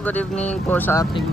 good evening po sa ating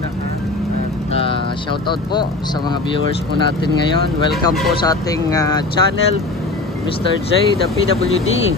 shoutout po sa mga viewers po natin ngayon. Welcome po sa ating channel, Mr. J, the PWD.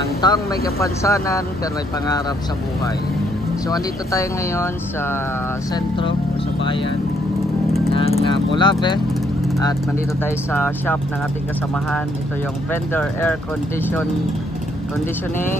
Ang taong may kapansanan pero may pangarap sa buhay. So andito tayo ngayon sa sentro o sa bayan ng Molave. At nandito tayo sa shop ng ating kasamahan. Ito yung vendor air conditioning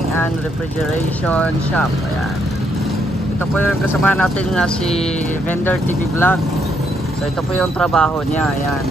and refrigeration shop. Ayan. Ito po yung kasamahan natin na si vendor TV Vlog. So ito po yung trabaho niya. Ayan.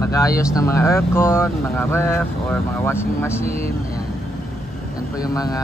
Mag-ayos ng mga aircon, mga ref or mga washing machine. Ayan. Yan po yung mga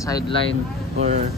sideline or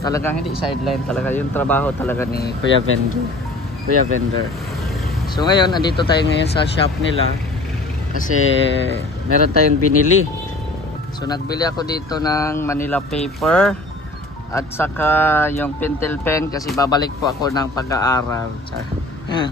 talagang hindi sideline talaga yung trabaho talaga ni Kuya Vendor. So ngayon andito tayo ngayon sa shop nila kasi meron tayong binili. So nagbili ako dito ng Manila paper at saka yung pentel pen kasi babalik po ako ng pag-aaral.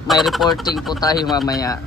May reporting po tayo mamaya.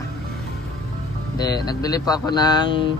Nagbili po ako ng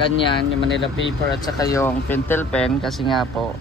ganyan, yung Manila paper at saka yung pentel pen kasi nga po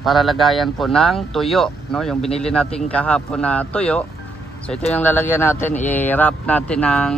para lagayan po ng tuyo, no? Yung binili natin kahapon na tuyo. So ito yung lalagyan natin, i-wrap natin ng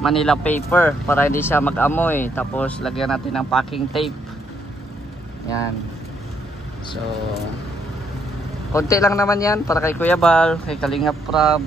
Manila paper para hindi siya mag-amoy. Tapos lagyan natin ng packing tape. Yan. So konti lang naman yan para kay Kuya Bal, kay Kalingap Prab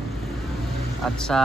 at sa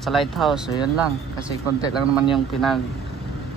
sa lighthouse. So yun lang kasi konti lang naman yung pinag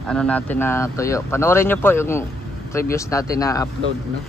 natin na tuyo. Panoorin nyo po yung previous natin na upload, no?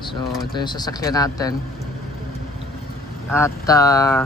So ito yung sasakyan natin. At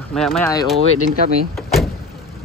maya maya ay uuwi din kami.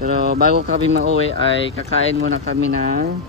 Pero bago kami mauwi ay kakain muna kami ng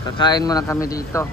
kakain muna kami dito.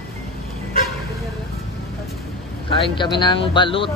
Kain kami ng balut.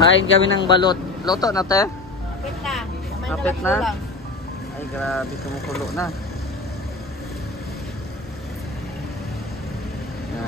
Kain kami ng balut. Luto na te? Kapit na. Ay grabe, kumukulo na.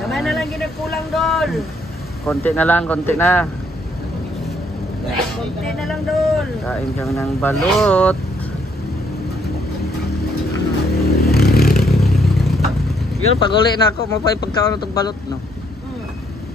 Gamay na lang ginagkulang doon. Konti na lang, konti na. Konti na lang doon. Kain kami ng balut. Siguro pag uli na ako, mapay pagkaon itong balot, no?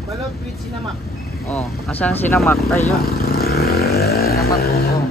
Balot with sinamak. Oh, asan sinamak tayo? Sinamak po. Oh.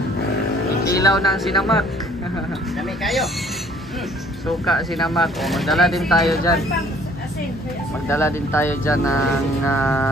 Ikilaw ng sinamak. Dami kayo. Suka sinamak. Oh, magdala din tayo dyan. Magdala din tayo dyan ng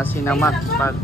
sinamak pag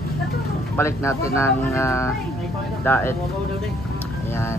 balik natin ng daet. Ayan.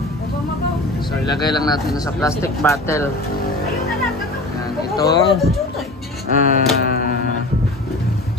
So ilagay lang natin sa plastic bottle. Ayan, itong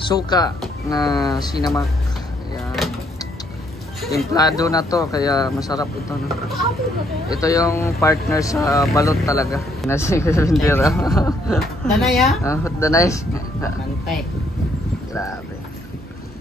suka na sinamak. Ayan. Templado na to kaya masarap ito, no? Ito yung partner sa balot talaga. Nasi kasindira. Danay ha? Danay. Mantay. Grabe.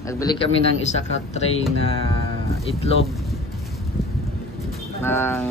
Nagbili kami ng isa ka tray na itlog ng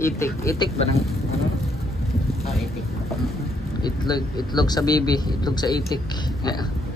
itik. Itik ba ng ano? Oh, itik. Itlog sa bibi, itlog sa itik.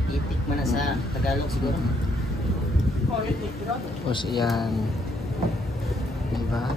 Itik man sa Tagalog siguro. Tapos yan. Diba?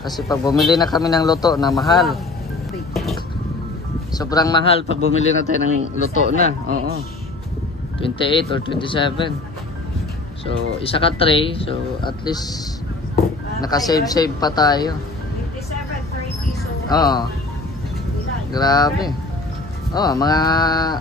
Kasi pag bumili na kami ng luto na mahal. Sobrang mahal pag bumili na tayo ng luto na. Oo. 28 or 27. So isa ka tray. So at least nakasave pa tayo. 27, 30 so. Oo. Grabe. Oh, mga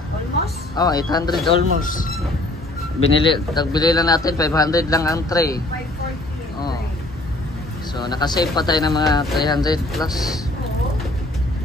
Almost? 800 almost. Nagbili lang natin 500 lang ang tray. 540. Oh. So nakasave pa tayo ng mga 300 plus.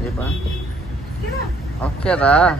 Diba? Okay ra.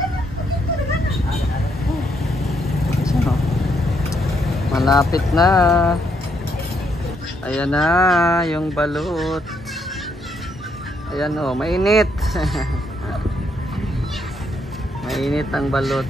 So, malapit na. Ayan na yung balut. Ayan oh, mainit. Mainit ang balot.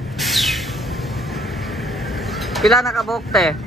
Pila na kabok te?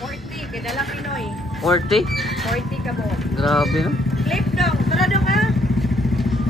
40, kidala Pinoy. 40? 40 ka buok. Grabe, no? Clip dong, tara dong ha.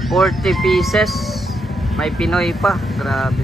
40 pieces. May Pinoy pa. Grabe.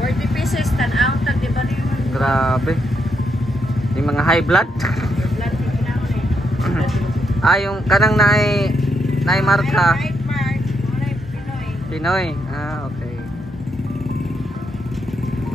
40 pieces, tan-out, di ba yung Grabe. Yung mga high blood. blood ni kinaon eh. Yung kanang naay marka. Night mark, Pinoy. Pinoy. Ah, okay.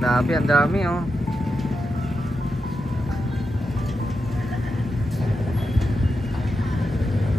Grabe, ang dami oh.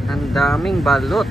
Ang daming balot.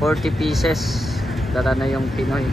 40 pieces. Dala na yung Pinoy.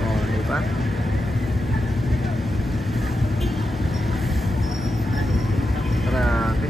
Oh, di ba? Grabe.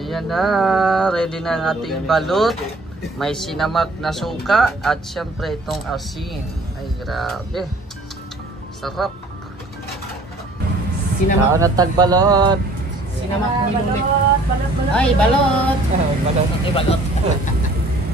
Ayan na, ready na ang ating balot. May sinamak na suka at syempre itong asin. Ay grabe. Sarap. Sinamak. Na tagbalot. Sinamak ni Lulit. Ay, balot. Balot. Ay, balot.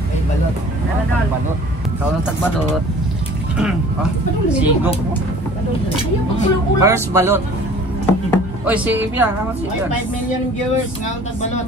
Ay, balot. Balot. Ikaw na tagbalot. Sigok. First balot. Oy, si Ibya, kaman si Ay, Ibya. 5 million viewers nga ang tagbalot.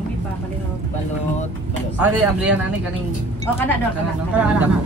Hindi pa palino. Balot. Balot. Ari, ablihan ani kaning Oh, kana daw kana. kana.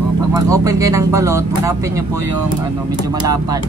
Oh, pag mag-open kayo ng balot, hanapin niyo po yung ano, medyo malapad.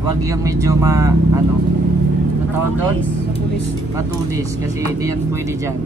Huwag yung medyo ano tawag doon? Matulis. Kasi di yan pwede dyan.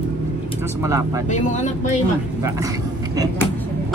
Ito sa malapad. Bay mong anak ba iba?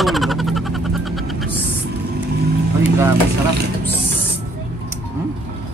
Ulo. Ay, grabe, sarap.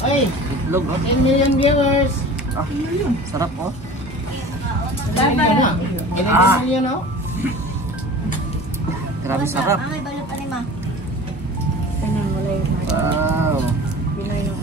Ay, Itlog, oh. 10 million viewers. Ah, sarap, oh. Dahil na. 11 million, oh. Grabe, sarap. Ay, balot ani ma. Kanang walay. Wow. Pinoy no.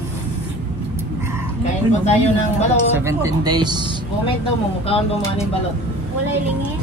Kain pa tayo ng balot. 17 days. Comment daw mo, mukhaon mo maning balot. Walay lingi.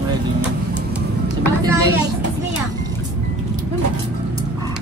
Ready. 17 days.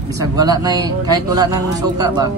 Bisag wala na kahit wala nang suka ba?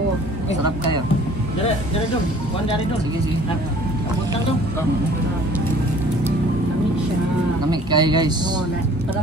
Sarap kayo. Dire dong. Kuan dari dong. Sige, sige. Abutang dong. Lamig siya. Namik kayo, guys. Oh, na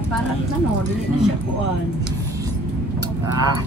parat na no, dili na siya kuan. Ah.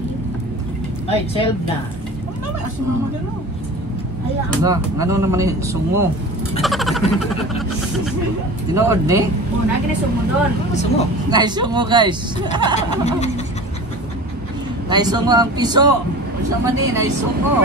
Ay, 12 na. Ano, ngano naman ni sungo. Tinood ni? Oh, na gini sumudon. Sungo. Naisungo, guys. Naisungo ang piso. Sa mani, naisungo.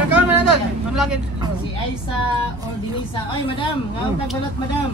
Si Aisa o Denisa. Ay, madam. Nga ang tagbalot, madam.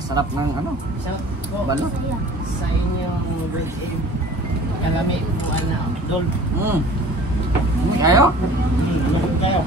Sarap ng ano, Shout po balot. sa inyong birthday. Kalami, buwan na. Dol. Kayo? Ano kayo?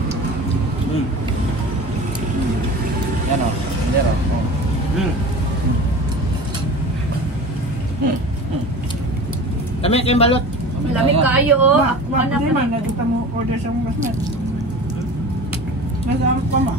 Yan o. Yan o. Kami kayong balot. Lamig kaayo oh. Ako anak Hindi na. man, nagkita mo order sa mga kasmet. Nasa pa ma.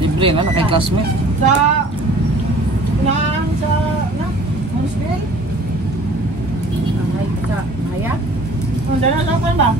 Libre na, kay classmate. Sa... na... Mansfield? Ay, sa Maya. O, dala sa akin ba?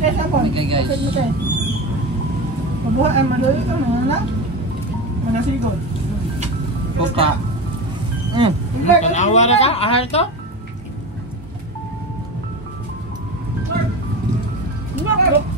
Sige, sa akin. Okay, guys. Sige, sige. Mabuhay, madali ka na, na? Manasigod. Kuka. Tanawa na ka? Ahal to?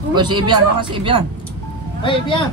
O, si Ibian. Ano si Ibian? Ay, Pia.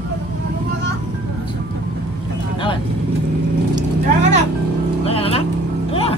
Naman. Kaya ka na. Ano na? Ano?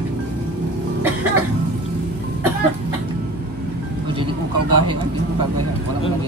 O, jadi ko kaugahi. Hindi ko kaugahi. Walang lagi.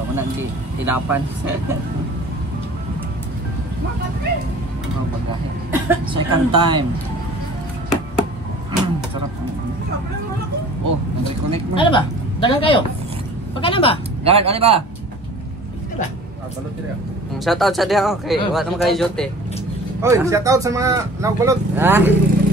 Baka na hindi. Hilapan. Ang pagahi. Second time. Sarap. Oh, nag-reconnect mo. Ano ba? Dagang kayo? Pagkana ba? Gagad, ano ba? Ano ba? Shoutout sa diya. Okay, wala naman kayo jote. Oy, shout out sa mga nagbalot. Ha?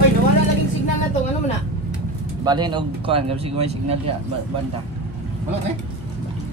Ay, nawala laging signal na to. Ano mo na? Balhin og kuan, kasi may signal diya. Banda. Balot eh?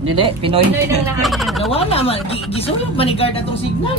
Hindi, Pinoy. Pinoy nang nakain. Nawala man. Gisuyog manigard atong signal.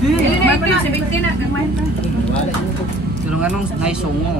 Dili na ito, 17 na. Kamay pa. Nawala yun to. Pero nga nung naisungo.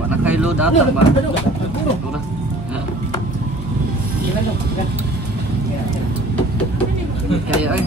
Wala kayo load ata ba? Tura. Ilan to? Kaya ay.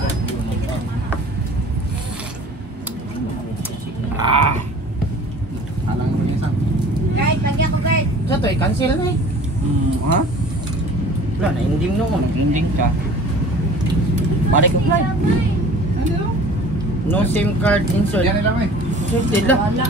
Ah. Alang mo nisan. Guys, lagyan ko guys. Sa to, cancel na eh. Ha? Wala, na-indim no. Nag-ending ka. Balik ko fly. No SIM card insert. Yan nila mo eh. Inserted lang. Wala.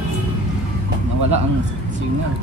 Nawala ang signal.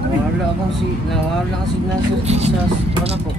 Nawala ang signal sa ano ko.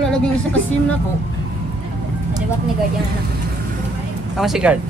wala lagi isa ka sim na ko. Aliwat ni Guardian anak. Tama si guard.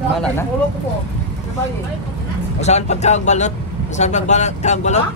Wala na. Usahan pagkabalot. Usahan pagkabalot.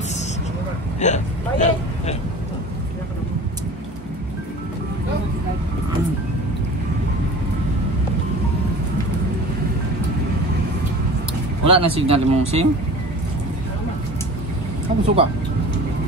Wala na signal mong SIM? Kamu suka?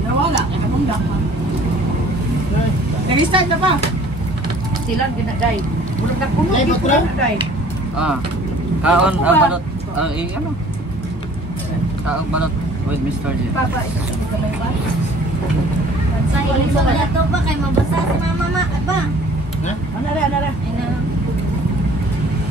Nawala, nakamunda ka. Nag-start na pa. Silang ginaday. Bulog na puno, Ay, di magkula? puno day. Ah. Kaon ang balot. Ano? Kaon balot with Mr. J. Papa, ito sa kamay ba? Sa ilim sa balato ba kay mabasa si mama ma ba? Ha? Anara. Ay na.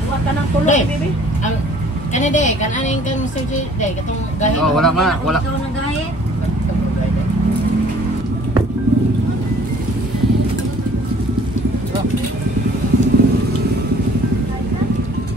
Huwag ka ng tuloy, Day. baby. Ang kani day, kananing kan Mr. J day katong gahi. Oh, wala ma, wala. Ikaw na gahe.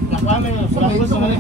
Nakuha mo yung sulapos sa mali.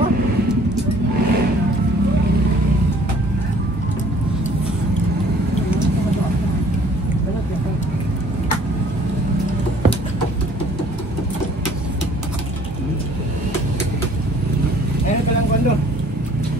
Eh, palang kwando.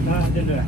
Na, dito na.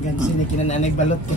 Gan sini kinananay balot ko.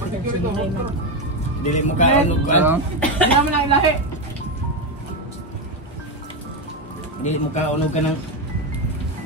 Dili mo kaon og kuan. Hindi naman ang ilahi. Dili mo kaon og kanang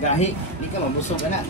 gahi. Di ka mabusog ana.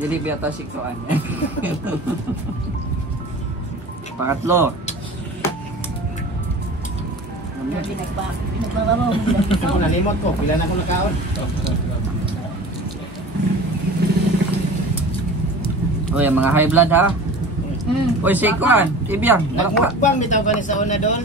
Dili biyata si Kuan. Pangatlo. Nagbababaw. Ako nalimot ko, pila na ako nakaon. Oy, mga high blood ha. Oy, si Kuan, tibiyang. Nagmukbang bitaw ka ni sa una dol.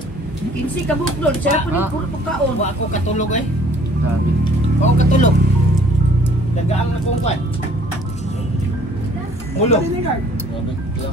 Kinsi ka buklod, siya po ni Ah. puro pagkaon. O ako katulog eh. Grabe. O katulog. Dagaang na kong kwan. Ulo.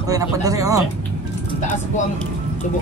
Oy, napadari oh. Ang taas ko ang dugo.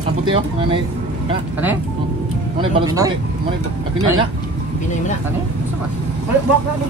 Ang puti oh, nanay. Ha? Kani? Mo ni balot Pinoy? puti. Mo ni Pinoy na. Pinoy mo na. Kani? Sapa? Balik bak na.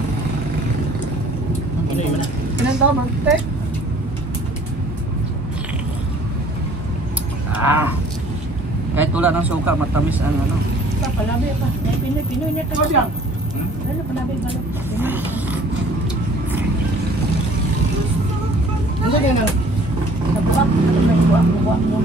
Pinoy mo na. Pinantaw, mag-take. Ah. Kahit wala ng suka, matamis ang ano. Palabi pa. Pinoy na Ano siya? Ano palabi ba? Ano yan ang Nabak, ano may buwak mo.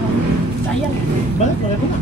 Sayang. balik wala ko na.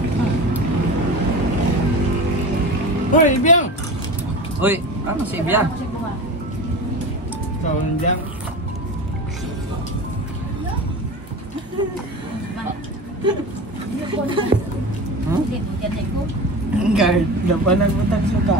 Hoy, ibiyang. Uy, ano si Biyang? So, ibiyang. Hindi mo ganda ko. Guard, labanan mo tang suka.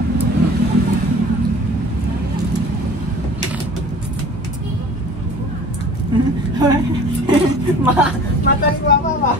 Matang ko ba?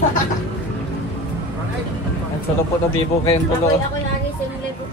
Ang solo po na bibo kayong tulo. Ako yung ari sa nilay ko.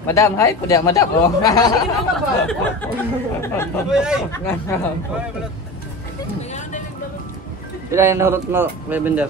Madam, hi, pwede madam oh. Pila yung nahurot mo, Webender?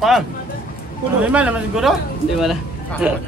Pa. Kulo man naman siguro. Hindi mo na.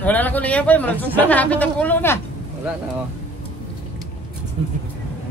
Wala na ko liya pa, malasuksan na hapit ang kulo na. Wala na oh.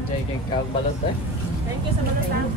Enjoy kay kabalot eh. Thank you sa mga tao.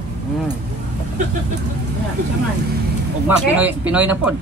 Ugma, Pinoy na pod.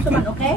Suman, okay?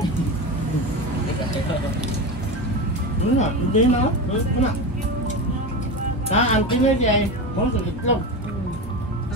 Ano na, hindi na. Ano na. Ha, ang Pinoy siya eh. Kung sa itlog.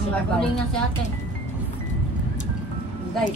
Huling nga si ate. Day,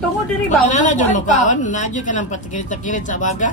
tungo diri ba? Wala na dyan mo kaon. Nadyo ka ng patikilit-takilit sa baga.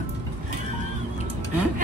Ang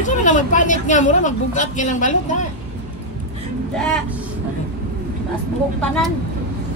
sabi na magpanit nga mo na, magbugat ka ng balot ha. Da. Mas buhok tanan.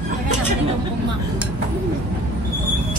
Kaya na pala ng puma.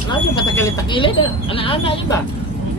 Nadyo patikilit-takilit. Ana-ana yun ba?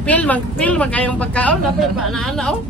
Pil man kayong pagkaon. Napil pa ana-ana oh.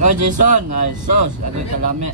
Oh, Jason, ay sos, agoy kalami.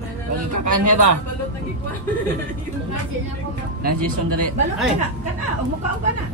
Pag kakanya ba? Na Jason dali. Balot Ay. ka na. Kana, o mukha ka na.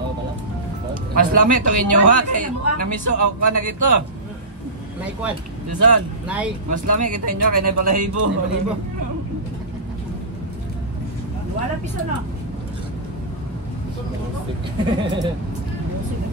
Mas lami to inyo ha kay namiso ako ka na gito. Nay kwan. Jason, Nay. mas lami kita inyo kay nay balahibo. Balibo. Wala piso na.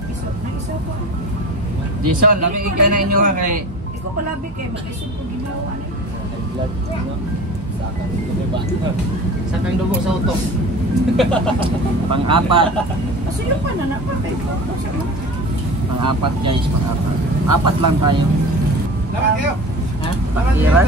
Piso na isa po. Jason, lami ka na inyo ka kay Ikaw palabi kay mag-isip ko ginawa ni. Blood, ano? Sakang dugo sa utok. pang-apat. Kasi yung panana pa kay ko. Pang-apat guys, pang-apat. Apat lang tayo. Salamat kayo. Ha? Pakiran.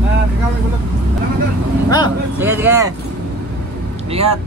Na ikaw ay gulot. Salamat doon. Ah! Sige, sige. Bigat.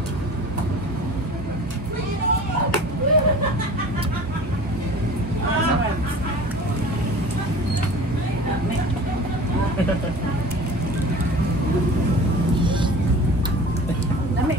Dami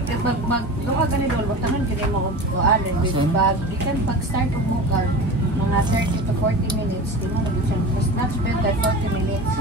mag duha ka ni dol butangan kini mo kuan Asan? bag gikan pag start og mukal mga 30 to 40 minutes di mo na siya mas much better 40 minutes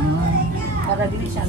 para dili siya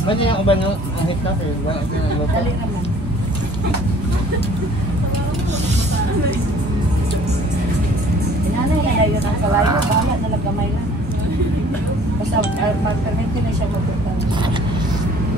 Kanya yung uban yung ahit ka pero wala ka ng luto. dali naman. Inanay na yun ang kalayo, bahala na lang gamay lang. Basta mag-permit na siya magpunta.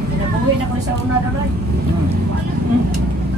Pinabuhi na ko sa una doon.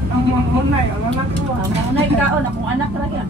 Ang mga unay, ang anak ko. Ang mga unay kaon, akong anak lang yan.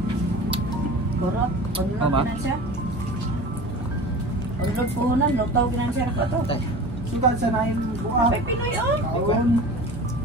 Kurot, pagulog Tama. kinan siya. Pagulog puhunan, lutaw kinan siya na kato. Sugad sa nain buang. Ay, Pinoy on. Aon.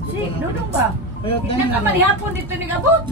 Si, dudong ba? Ayot na Hindi yun. ka malihapon dito ni Gabot.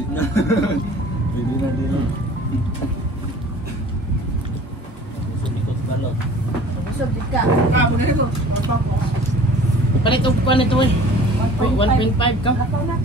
Busog din ka. Kamo na ito. Palit og kuan ito eh. 1.5 ka. Lakaw na.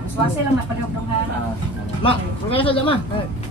Mas wasi lang napalihog ng hana. Ma, progreso da ma.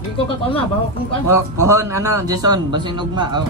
Di ko ka kuan ma, baho kung kuan. Pohon, ano, Jason, basin ugma. Oh.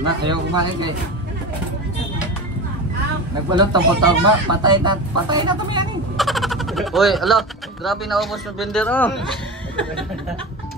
Ma, ayaw kumain kay. Nagbalot ang putaw ba? Patay na to yan eh. Uy, ala, grabe na ubos yung binder oh.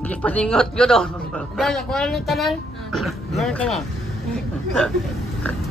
Hindi paningot ko do. Dahil ako ano tanan? Meron ka na.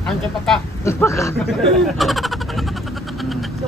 Ang pa ka.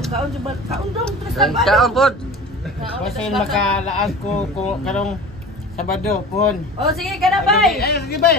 Kaon di ba? Kaon dong. Tres Kaon pod. Kasi makalaag ko karong Sabado pon. Oh, sige ka na, bay. Ay, sige ba?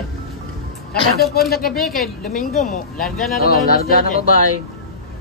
Sabado pon sa gabi kay Domingo mo. Larga na Oh, naman. larga na babay.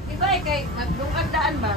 Di ba kay nagdungag daan ba?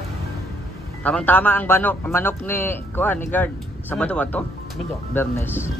Tamang-tama ang manok ni kuan ni guard. Sabado ba to? Bido. Bernes.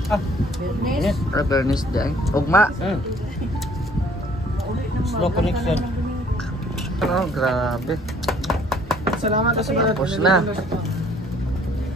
Business. Or Bernes di ay. Ugma. Uli ng Slow connection. Oh, grabe. Salamat sa mga. Tapos na.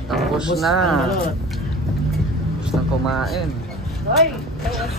Tapos na. Tapos na kumain. Hoy,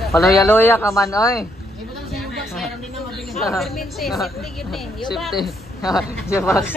Paluya-luya ka man, oy. permente, safety yun eh. Safety. Sibas.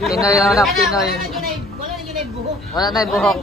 Pinoy na, Pinoy. Wala na yun ay buhok. Wala na buhok.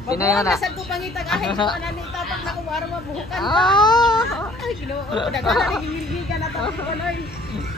Pinoy na. Sa kupangita kahit ko anani tapak na kumaro mabuhukan. Ah! Ay, ginoo. Daghan na gigilgigan na tapos ko noy.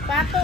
Pato.